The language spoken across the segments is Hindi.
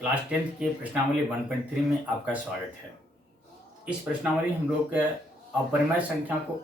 क्लास 10th के प्रश्नावली 1.3 में आपका स्वागत है। इस प्रश्नावली हम लोग अपरिमेय संख्या को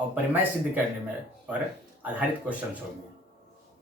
अपरिमेय सिद्ध करने में पर आधारित क्वेश्चंस होंगे।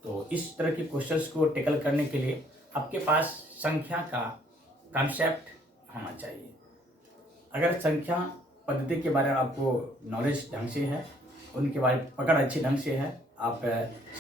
तो इस तरह के क्वेश्चंस को टैकल करने के लिए आपके पास संख्या का कॉन्सेप्ट होना चाहिए। अगर संख्या पद्धति के बारे में आपको नॉलेज ढंग से है, उनके बारे में पकड़ अच्छी ढंग से है, आप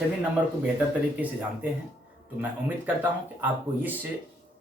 सभी नंबर को बेहतर तरीके से जानते हैं, तो मैं उम्मीद करता हूं कि आपको इस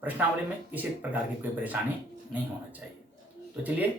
प्रश्नावली में किसी प्रकार की कोई परेशानी नहीं होना चाहिए। तो चलिए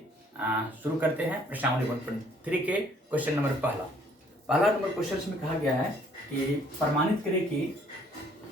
शुरू करते हैं प्रश्नावली 1.3 के क्वेश्चन नंबर पहला नंबर क्वेश्चन में कहा गया है कि प्रमाणित करें कि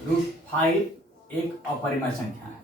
√5 एक अपरिमेय संख्या है।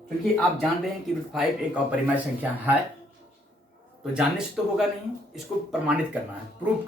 क्योंकि आप जान रहे हैं कि √5 एक अपरिमेय संख्या है, तो जानने से तो होगा नहीं, इसको प्रमाणित करना है, प्रूव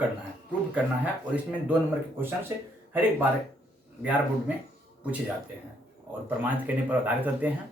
करना है। और इसमें 2 नंबर के क्वेश्चन से हर एक बार बिहार बोर्ड में पूछे जाते हैं और प्रमाणित करने पर आधारित होते हैं।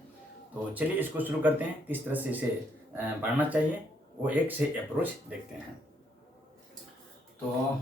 तो चलिए इसको शुरू करते हैं, किस तरह से इसे बढ़ना चाहिए वो एक से अप्रोच देखते हैं। तो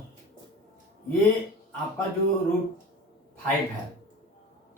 ये आपका जो √5 है,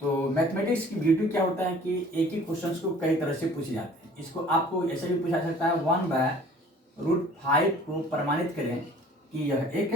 तो मैथमेटिक्स की ब्यूटी क्या होता है कि एक ही क्वेश्चन को कई तरह से पूछे जाते हैं। इसको आपको ऐसे भी पूछा सकता है 1/√5 को प्रमाणित करें कि यह एक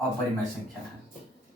अपरिमेय संख्या है।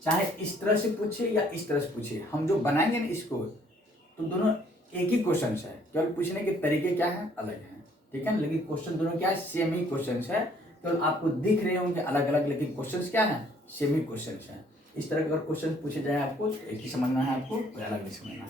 चाहे इस तरह से पूछे या इस तरह से पूछे, हम जो बनाएंगे ना इसको, तो दोनों एक ही क्वेश्चन है, केवल पूछने के तरीके क्या है अलग हैं, ठीक है। लेकिन क्वेश्चन दोनों क्या है, सेम ही क्वेश्चन है, केवल आपको दिख रहे होंगे अलग अलग, लेकिन क्वेश्चन क्या है, सेम ही क्वेश्चन है। इस तरह के अगर क्वेश्चन पूछे जाए आपको, एक ही समझना है, आपको कोई अलग नहीं समझना है,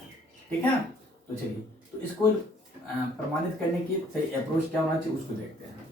ठीक है। तो चलिए, तो इसको प्रमाणित करने की सही अप्रोच क्या होना चाहिए उसको देखते हैं।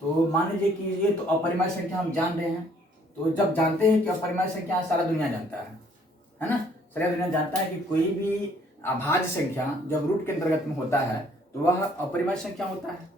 तो मान लीजिए कि ये तो अपरिमेय संख्या हम जान रहे हैं, तो जब जानते हैं कि अपरिमेय संख्या सारा दुनिया जानता है ना, सारा दुनिया जानता है कि कोई भी अभाज्य संख्या जब रूट के अंतर्गत में होता है तो वह अपरिमेय संख्या होता है,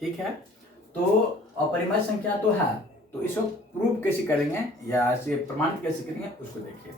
ठीक है। तो अपरिमेय संख्या तो है, तो इसको प्रूव कैसे करेंगे या इसे प्रमाणित कैसे करेंगे उसको देखिए।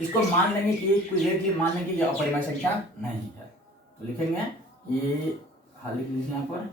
इसको मान लेंगे कि कुछ देर के लिए मान लेंगे यह अपरिमेय संख्या नहीं है, तो लिखेंगे ये हाल लिख लीजिए यहाँ पर,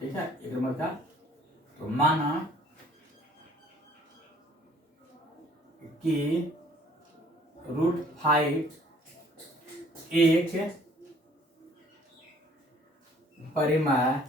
ठीक है, एक नंबर का। तो माना कि √5 एक परिमेय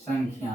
संख्या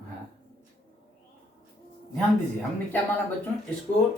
है। ध्यान दीजिए, हमने क्या माना बच्चों, इसको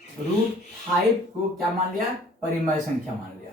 √5 को क्या मान लिया, परिमेय संख्या मान लिया,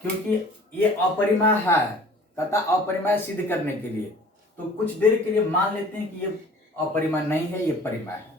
क्योंकि ये अपरिमेय है। तथा अपरिमेय सिद्ध करने के लिए तो कुछ देर के लिए मान लेते हैं कि ये अपरिमेय नहीं है, ये परिमेय है।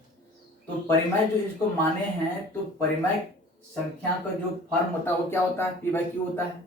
तो परिमेय जो इसको माने हैं, तो परिमेय संख्या का जो फॉर्म होता है वो क्या होता है, p/q होता है।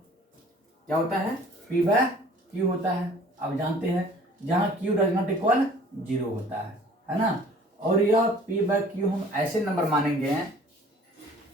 क्या होता है, p/q होता है। आप जानते हैं जहां q डज नॉट इक्वल 0 होता है ना। और यह p/q हम ऐसे नंबर मानेंगे,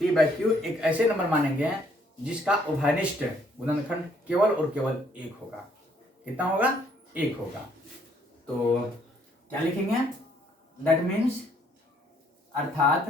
p/q एक ऐसे नंबर मानेंगे जिसका उभयनिष्ठ गुणनखंड केवल और केवल 1 होगा। कितना होगा, 1 होगा। तो क्या लिखेंगे, दैट मीन्स अर्थात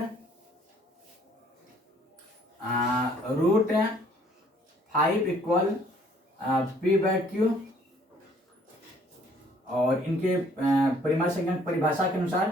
√5 इक्वल p/q, और इनके परिमेय संख्या परिभाषा के अनुसार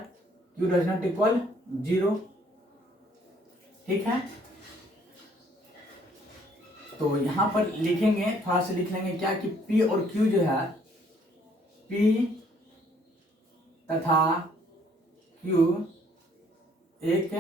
q डज नॉट इक्वल 0, ठीक है। तो यहां पर लिखेंगे, थोड़ा सा लिख लेंगे क्या कि p और q जो है, p तथा q एक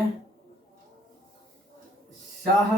सह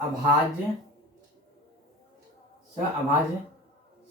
अभाज्य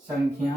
संख्या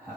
है।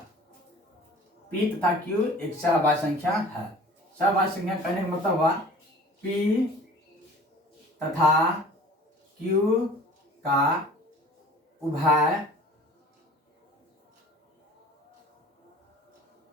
p तथा q एक सहअभाज्य संख्या है। सहअभाज्य संख्या कहने का मतलब हुआ p तथा q का उभय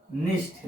निष्ठ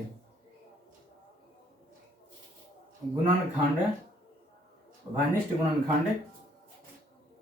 गुणनखंड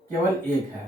केवल 1 है,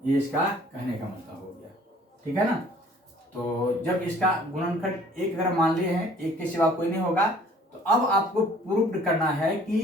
ये इसका कहने का मतलब हो गया, ठीक है ना। तो जब इसका गुणनखंड 1 अगर मान लिए हैं, 1 के सिवा कोई नहीं होगा, तो अब आपको प्रूव करना है कि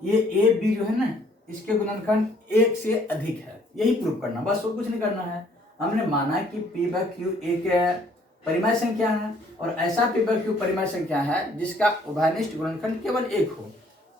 ये ए बी जो है ना, इसके गुणनखंड एक से अधिक है, यही प्रूव करना, बस और कुछ नहीं करना है। हमने माना कि पी बाय क्यू एक परिमेय संख्या है और ऐसा पी बाय क्यू परिमेय संख्या है जिसका उभयनिष्ठ गुणनखंड केवल एक हो।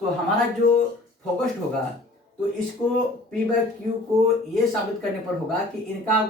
तो हमारा जो फोकस्ड होगा तो इसको पी बाय क्यू को ये साबित करने पर होगा कि इनका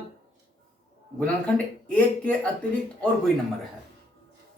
गुणनखंड एक के अतिरिक्त और कोई नंबर है,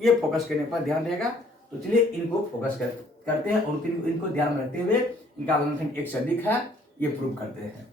ये फोकस करने पर ध्यान रहेगा। तो चलिए इनको फोकस करते हैं और इनको ध्यान में रखते हुए इनका गुणनखंड एक से अधिक है ये प्रूव करते हैं।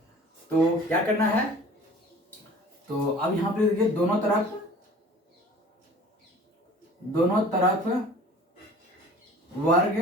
तो क्या करना है, तो अब यहाँ पे देखिए दोनों तरफ वर्ग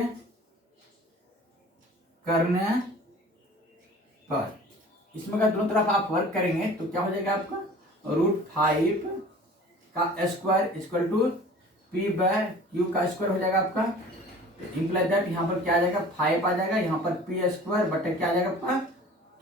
करने पर, इसमें का दोनों तरफ आप वर्ग करेंगे तो क्या हो जाएगा आपका √5 का square equal to p by q का स्क्वायर हो जाएगा आपका। इंप्लाई दैट यहाँ पर क्या आ जाएगा 5 आ जाएगा, यहाँ पर पी स्क्वायर बटे क्या आ जाएगा आपका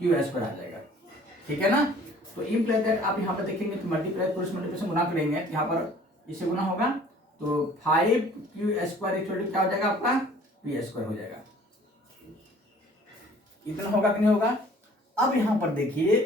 क्यू स्क्वायर आ जाएगा, ठीक है ना। तो इंप्लाई दैट आप यहाँ पर देखेंगे तो मल्टीप्लाई क्रॉस मल्टीप्लिकेशन गुना करेंगे, यहाँ पर इससे गुना होगा तो 5 क्यू स्क्वायर इक्वल टू क्या हो जाएगा आपका पी स्क्वायर हो जाएगा। इतना होगा कि नहीं होगा। अब यहाँ पर देखिए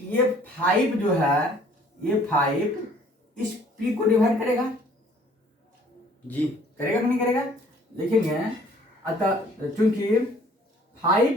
ये 5 जो है, ये 5 इस p को डिवाइड करेगा जी, करेगा कि नहीं करेगा, देखेंगे। अतः चूंकि 5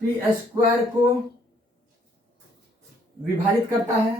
पी स्क्वायर को विभाजित करता है,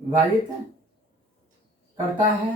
विभाजित करता है,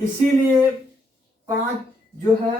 इसीलिए 5 जो है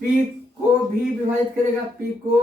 p को भी विभाजित करेगा, p को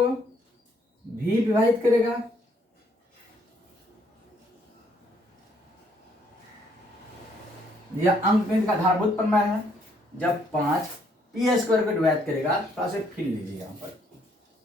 भी विभाजित करेगा। यह अंकगणित का आधारभूत प्रमेय है। जब 5 पी स्क्वायर को डिवाइड करेगा, थोड़ा सा फिल लीजिए यहाँ पर,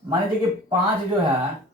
मान लीजिए कि 5 जो है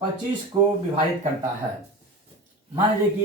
25 को विभाजित करता है। मान लीजिए कि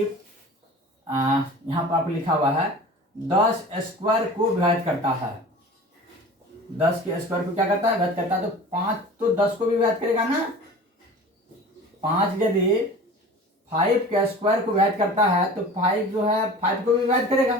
यहाँ पर आप लिखा हुआ है 10 स्क्वायर को विभाजित करता है, 10 के स्क्वायर को क्या करता है विभाजित करता है, तो 5 तो 10 को भी विभाजित करेगा ना। 5 यदि 5 के स्क्वायर को विभाजित करता है तो 5 जो है 5 को भी विभाजित करेगा,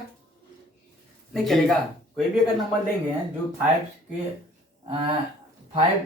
नहीं करेगा। कोई भी अगर नंबर लेंगे जो 5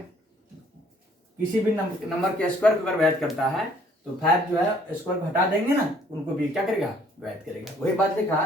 किसी भी नंबर के स्क्वायर को अगर विभाजित करता है तो 5 जो है स्क्वायर को हटा देंगे ना, उनको भी क्या करेगा विभाजित करेगा। वही बात लिखा,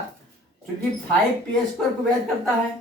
क्योंकि 5 पी स्क्वायर को विभाजित करता है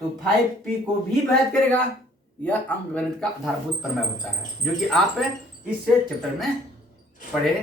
तो 5 पी को भी विभाजित करेगा। यह अंकगणित का आधारभूत प्रमेय होता है, जो कि आप इससे चैप्टर में पढ़े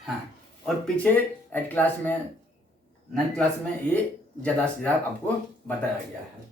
हैं और पीछे 8 क्लास में 9 क्लास में ये ज़्यादा से ज़्यादा आपको बताया गया है।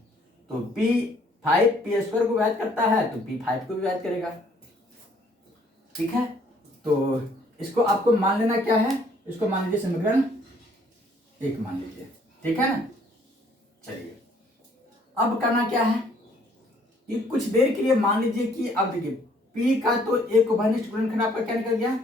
तो P5 पी स्क्वायर को विभाजित करता है तो P5 को विभाजित करेगा, ठीक है। तो इसको आपको मान लेना क्या है, इसको मान लीजिए समीकरण 1 मान लीजिए, ठीक है ना। चलिए अब करना क्या है कि कुछ देर के लिए मान लीजिए कि अब देखिए P का तो एक उभयनिष्ठ गुणनखंड आपका क्या निकल गया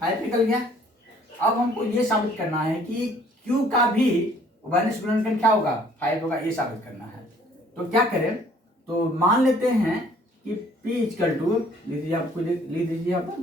5 निकल गया। अब हमको ये साबित करना है कि Q का भी उभयनिष्ठ गुणनखंड क्या होगा 5 होगा, ये साबित करना है। तो क्या करें, तो मान लेते हैं कि P इक्वल टू लीजिए, आपको लिख लीजिए आप,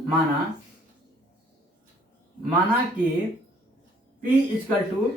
माना कि P इक्वल टू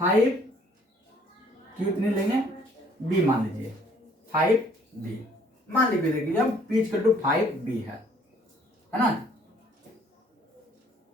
5 Q कितने लेंगे B मान लीजिए 5B मान लीजिए, देखिए अब P इक्वल टू 5B है ना।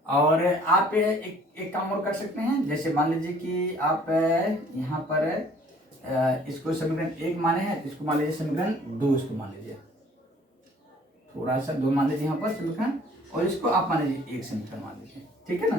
और आप एक काम और कर सकते हैं, जैसे मान लीजिए कि आप यहाँ पर इसको समीकरण 1 माने हैं, इसको मान लीजिए समीकरण 2 इसको मान लीजिए, थोड़ा सा 2 मान लीजिए यहाँ पर समीकरण, और इसको आप मान लीजिए 1 समीकरण मान लीजिए, ठीक है ना।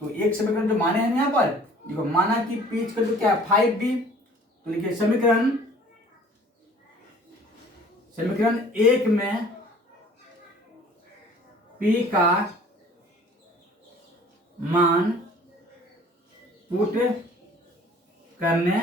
तो एक समीकरण जो माने हैं यहाँ पर, देखो माना कि P इक्वल टू क्या 5B, तो लिखिए समीकरण 1 में P का मान पुट करने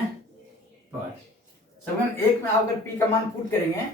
पर, समीकरण 1 में आप अगर P का मान पुट करेंगे,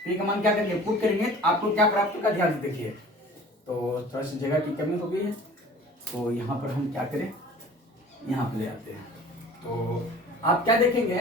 P का मान क्या करेंगे पुट करेंगे, तो आपको क्या प्राप्त होगा ध्यान से देखिए। तो थोड़ा सी जगह की कमी हो गई है, तो यहाँ पर हम क्या करें, यहाँ पर ले आते हैं। तो आप क्या देखेंगे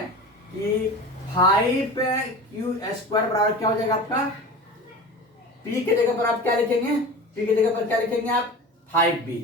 कि 5Q स्क्वायर बराबर क्या हो जाएगा आपका, P के जगह पर आप क्या लिखेंगे, P के जगह पर क्या लिखेंगे आप 5B,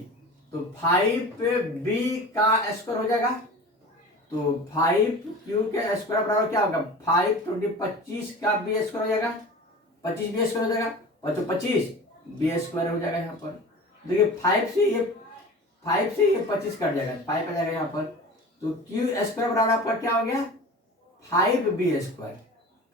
तो 5b का स्क्वायर हो जाएगा। तो 5q के स्क्वायर बराबर क्या होगा, 5 का बी स्क्वायर हो जाएगा, 25 बी स्क्वायर हो जाएगा, और तो 25 बी स्क्वायर हो जाएगा यहाँ पर। देखिए 5 से ये 25 कट जाएगा, 5 आ जाएगा यहाँ पर। तो क्यू स्क्वायर बराबर आपका क्या हो गया, 5b स्क्वायर,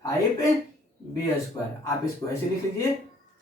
5b स्क्वायर। आप इसको ऐसे लिख लीजिए,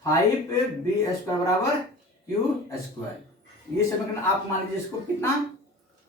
5b स्क्वायर बराबर क्यू स्क्वायर। ये समीकरण आप मान लीजिए इसको कितना,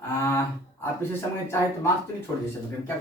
आप इसे समीकरण चाहे तो मार्क्स तो नहीं छोड़ दीजिए समीकरण, क्या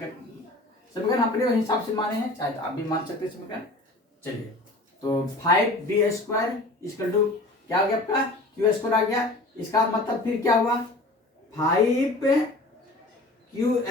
समीकरण अपने हिसाब से माने हैं, चाहे तो आप भी मान सकते हैं समीकरण। चलिए, तो 5b स्क्वायर इक्वल टू क्या हो गया आपका, क्यू स्क्वायर आ गया। इसका मतलब फिर क्या हुआ, 5q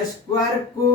स्क्वायर को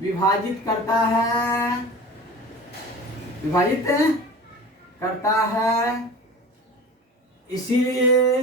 विभाजित करता है, इसीलिए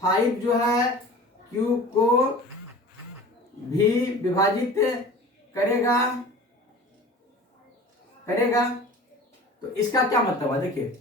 5 जो है q को भी विभाजित करेगा। तो इसका क्या मतलब है, देखिए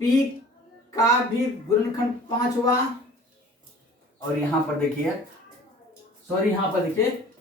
p का भी गुणनखंड 5 हुआ, और यहां पर देखिए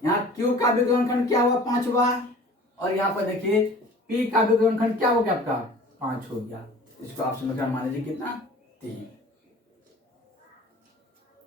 यहाँ q का भी गुणनखंड क्या हुआ, 5 हुआ, और यहाँ पर देखिए p का भी गुणनखंड क्या हो गया आपका, 5 हो गया। इसको आप समीकरण मान लीजिए कितना, 3।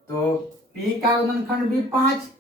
तो p का गुणनखंड भी 5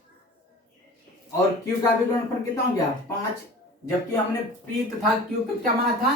और q का भी गुणनखंड कितना हो गया, 5, जबकि हमने p तथा q को क्या माना था,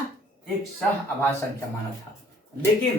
एक सह अभाज्य संख्या माना था। लेकिन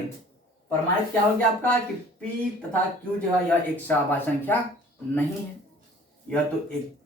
प्रमाणित क्या हो गया आपका कि p तथा q जो है यह एक सह अभाज्य संख्या नहीं है, यह तो एक,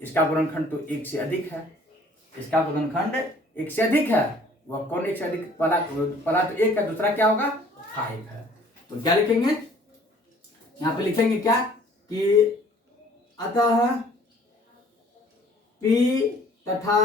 इसका गुणनखंड तो 1 से अधिक है, इसका गुणनखंड 1 से अधिक है। वह कौन 1 से अधिक, पहला तो 1 है, दूसरा क्या होगा, 5 है। तो क्या लिखेंगे, यहाँ पे लिखेंगे क्या कि अतः p तथा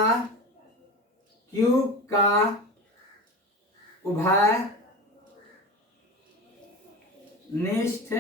q का उभय निष्ठ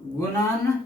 गुणनखंड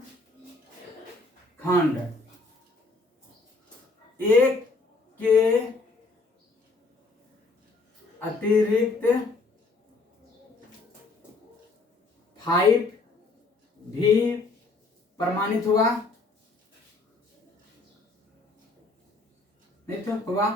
1 के अतिरिक्त 5 भी प्रमाणित हुआ, नहीं तो हुआ।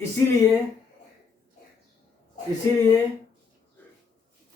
इसीलिए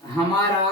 हमारा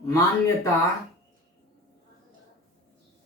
मान्यता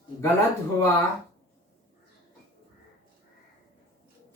गलत हुआ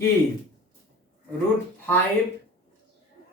कि √5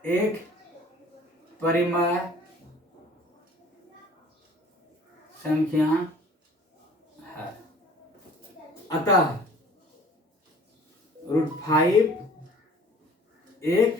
एक परिमेय संख्या है। अतः √5 एक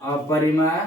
अपरिमेय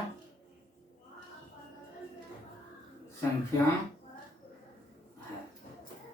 संख्या है।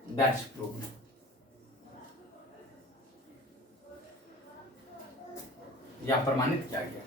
That's proved. या प्रमाणित किया गया।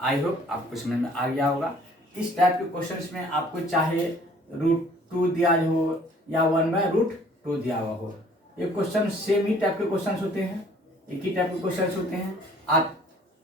आई होप आपको समझ में आ गया होगा। इस टाइप के क्वेश्चंस में आपको चाहे √2 दिया हो या 1/√2 दिया हुआ हो, ये क्वेश्चन सेम ही टाइप के क्वेश्चन होते हैं, एक ही टाइप के क्वेश्चन होते हैं। आप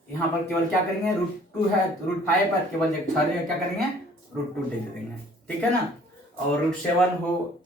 यहाँ पर केवल क्या करेंगे, √2 है √5 पर केवल एक क्या करेंगे, √2 दे देंगे, ठीक है ना। और √7 हो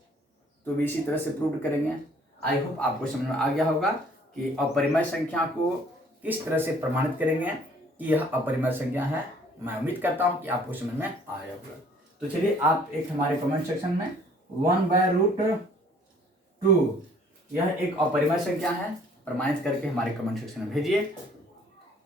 तो भी इसी तरह से प्रूव करेंगे। आई होप आपको समझ में आ गया होगा कि अपरिमेय संख्या को किस तरह से प्रमाणित करेंगे कि यह अपरिमेय संख्या है। मैं उम्मीद करता हूं कि आपको समझ में आया होगा। तो चलिए आप एक हमारे कमेंट सेक्शन में 1/√2 यह एक अपरिमेय संख्या है प्रमाणित करके हमारे कमेंट सेक्शन में भेजिए।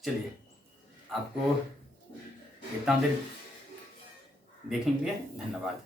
चलिए आपको इतना देर देखने के लिए धन्यवाद।